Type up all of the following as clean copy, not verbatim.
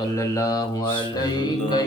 صلی اللہ علیہ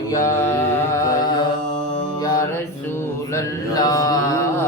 یا رسول اللہ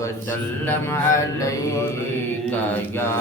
وسلم علیک یا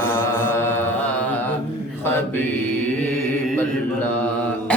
حبیب اللہ۔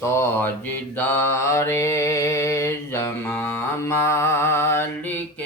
تاجدار زمان مالک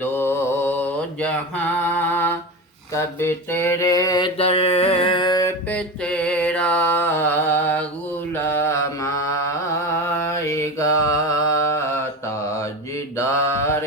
دو جہاں، کب تیرے در پہ تیرا غلام آئے گا۔ تاجدار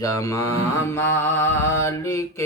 زمان مالک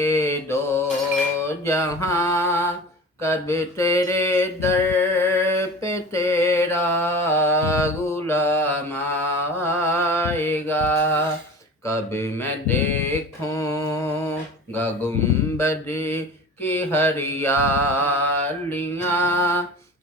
دو جہاں، کب تیرے در پہ تیرا غلام آئے گا۔ کب میں دیکھوں گا گنبد کی ہریالیاں،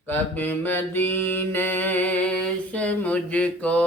کب مدینے سے مجھ کو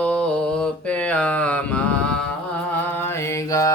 پیام آئے گا۔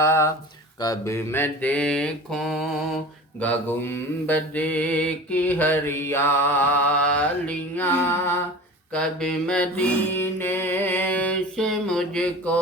کب میں دیکھوں گا گنبد کی ہریالیاں، کب مدینے سے مجھ کو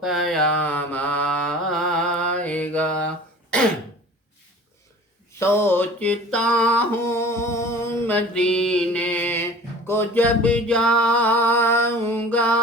پیام آئے گا۔ سوچتا ہوں مدینے کو جب جاؤں گا،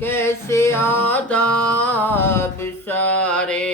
کیسے آداب سارے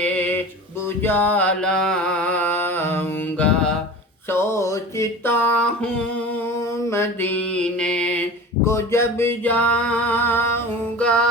بجا لاؤں گا۔ سوچتا ہوں مدینے کو جب جاؤں گا،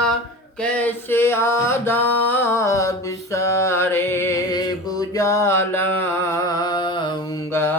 کیسے آداب سارے بجا لاؤں گا۔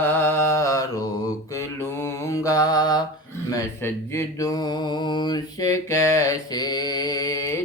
روک لوں گا میں سجدوں سے کیسے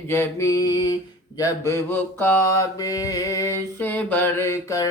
جبیں، جب وہ کعبے سے بڑھ کر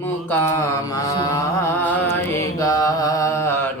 مقام آئے گا۔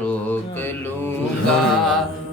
روک لوں گا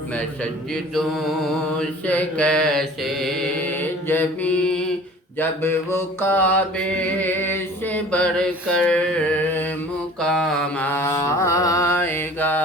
میں سجدوں سے کیسے جبیں، جب وہ کعبے سے بڑھ کر مقام آئے گا۔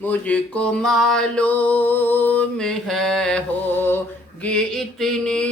مجھ کو معلوم ہے ہوگی اتنی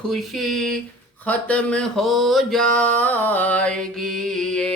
خوشی، ختم ہو جائے گی یہ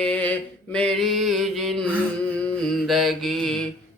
میری زندگی۔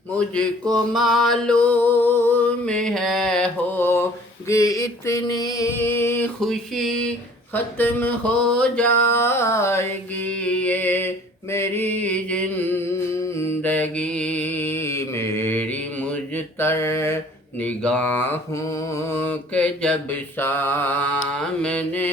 مجھ کو معلوم ہے ہوگی اتنی خوشی، ختم ہو جائے گی یہ میری زندگی۔ میری مجھ تر نگاہوں کے جب سامنے،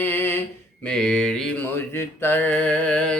میری مجھ تر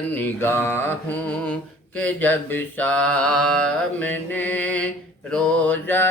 نگاہوں کہ جب سامنے روضہ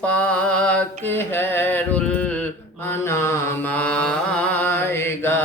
پاک خیر الانام آئے گا۔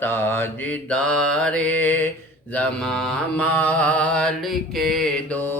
تاجدار زمان مالک دو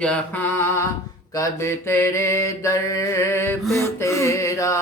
جہاں، کب تیرے در پہ تیرا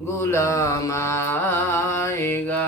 غلام آئے گا۔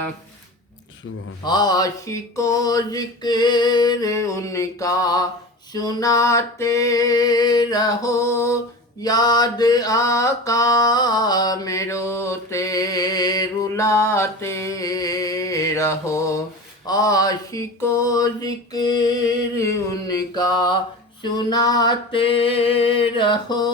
عاشق و ذکر ان کا سناتے رہو، یاد آقا میں روتے رلاتے رہو۔ عاشق و ذکر ان کا سناتے رہو،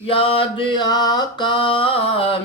یاد آقا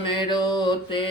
میں روتے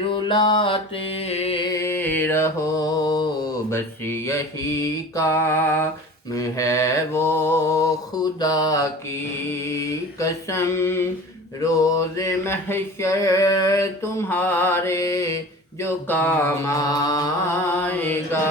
رلاتے رہو۔ بس یہی کام ہے وہ خدا کی قسم، روز محشر تمہارے جو کام آئے گا۔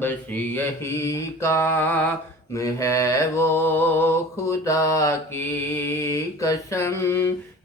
بس یہی کام ہے وہ خدا کی قسم،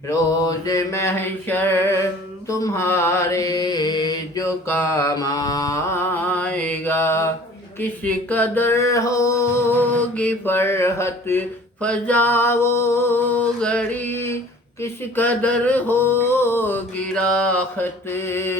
روز محشر تمہارے جو کام آئے گا۔ کس قدر ہوگی فرحت فضا وہ گھڑی، کس قدر ہوگی راحت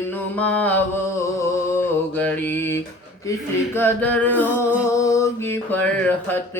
نما وہ گھڑی، کس قدر ہوگی فرحت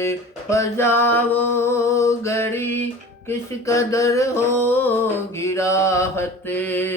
فضا و گری، کس قدر ہوگی راحت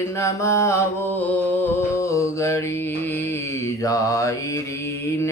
نما و گری، زائرین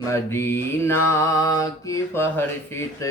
مدینہ کی فہرست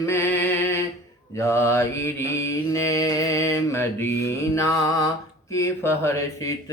میں، زائرین مدینہ کی فہرست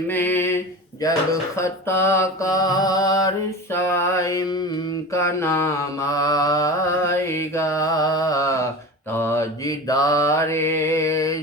میں، جب خطا کار سائم کا نام آئے گا، تاجدار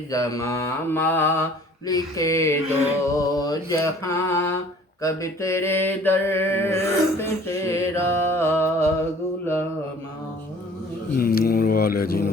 زمامہ لکھے دو جہاں، کب تیرے در پہ تیرا غلام آئے گا۔